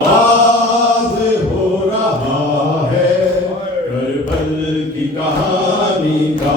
آغاز ہو رہا ہے کربل کی کہانی کا،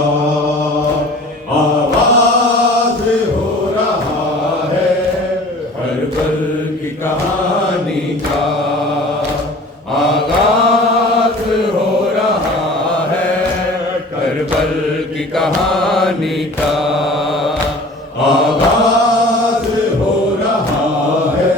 آغاز ہو رہا ہے کربل کی کہانی کا، آغاز ہو رہا ہے کربل کی کہانی کا، آغاز ہو رہا ہے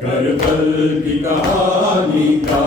کربل کی کہانی کا،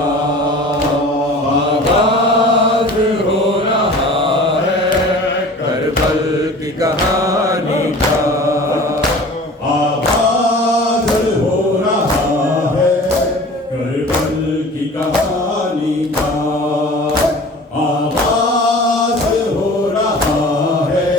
آغاز ہو رہا ہے کربل کی کہانی کا، آغاز ہو رہا ہے کربل کی کہانی کا، آغاز ہو رہا ہے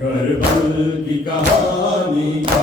کربل کی کہانی کا،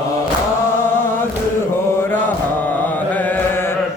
آغاز ہو رہا ہے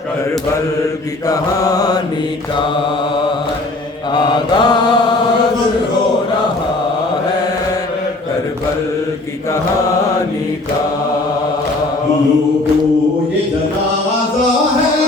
کربل کی کہانی کا، آغاز ہو رہا ہے کربل کی کہانی کا، لوگوں یہ جنازہ ہے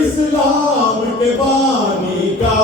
اسلام کے بانی کا،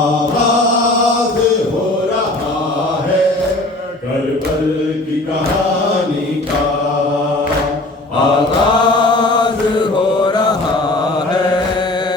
آغاز ہو رہا ہے کربل کی کہانی کا، آغاز ہو رہا ہے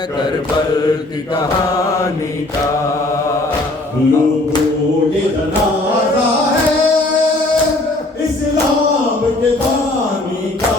کربل کی کہانی کا، لوگوں یہ جنازہ ہے اسلام کے بانی کا،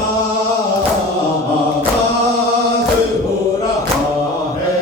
آغاز ہو رہا ہے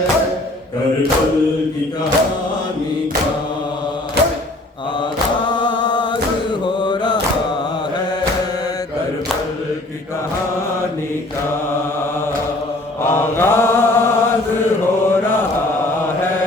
کربل کی کہانی کا، آغاز ہو رہا ہے کربل کی کہانی کا، آغاز ہو رہا ہے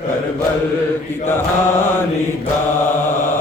کربل کی کہانی کا،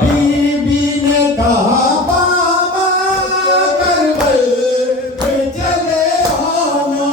بی بی نے کہا بابا کربل میں چلے آنا،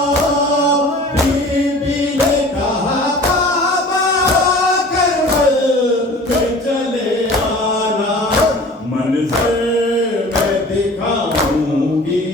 بی بی نے کہا بابا کربل میں چلے آنا، منظر میں دکھاؤں گی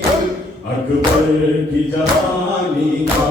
اکبر کی جوانی کا،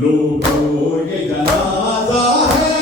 لوگوں یہ جنازہ ہے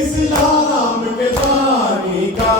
اسلام کے بانی کا،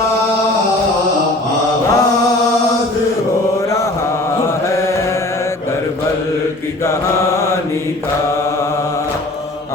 آغاز ہو رہا ہے کربل کی کہانی کا،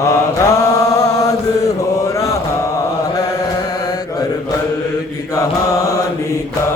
آغاز ہو رہا ہے کربل کی کہانی کا،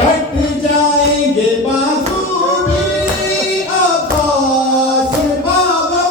کٹ جائیں گے بازو بھی عباس بابا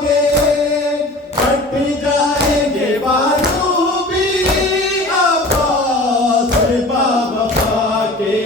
کے، کٹ جائیں گے بازو بھی عباس بابا کے،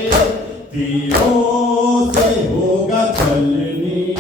تیروں سے ہوگا چلنی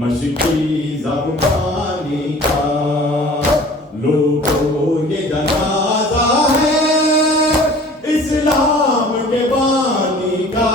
مشکی زبانی کا، لوگوں یہ جنازہ ہے اسلام کے بانی کا،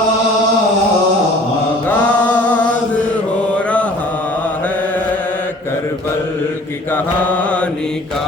آغاز ہو رہا ہے کربل کی کہانی کا،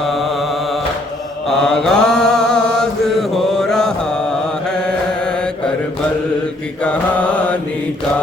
آغاز ہو رہا ہے کربل کی کہانی کا،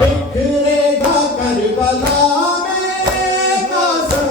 بکھرے گا کربلا میں قاسم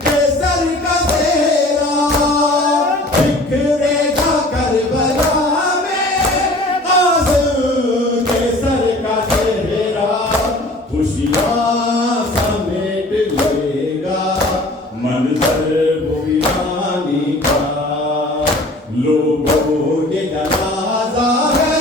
کے سر کا زیرہ، بکھرے گا کربلا میں قاسم کے سر کا زیرہ، خوشیاں سمیٹ لے گا منظر وہ ویرانی کا، لوگوں یہ جنازہ ہے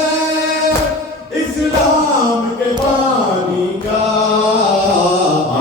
اسلام کے بانی کا،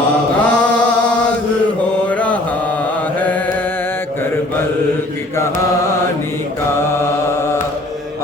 آغاز ہو رہا ہے کربل کی کہانی کا،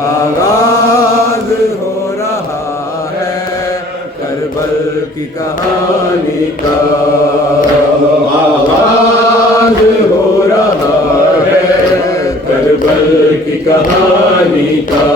آغاز ہو رہا ہے کربل کی کہانی کا، آغاز ہو رہا ہے کربل کی کہانی کا،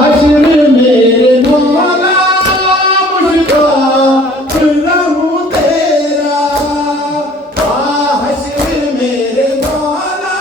حشر میرے مولا مشتاق رہوں تیرا، حشر میرے مولا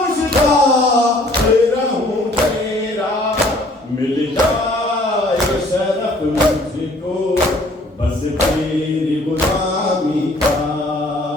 مشتاق رہوں تیرا، مل جا یہ شرف مجھ کو بس تیری غلامی کا،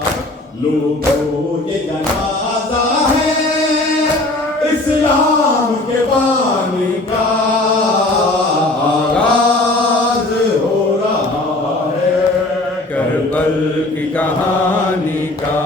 لوگوں یہ جنازہ ہے اسلام کے بانی کا، آغاز ہو رہا ہے کربل کی کہانی کا،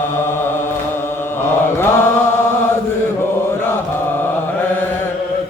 آغاز ہو رہا ہے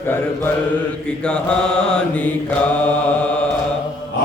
کربل کی کہانی کا،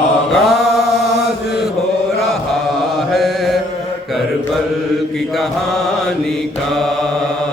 آغاز ہو رہا ہے کربل کی کہانی کا۔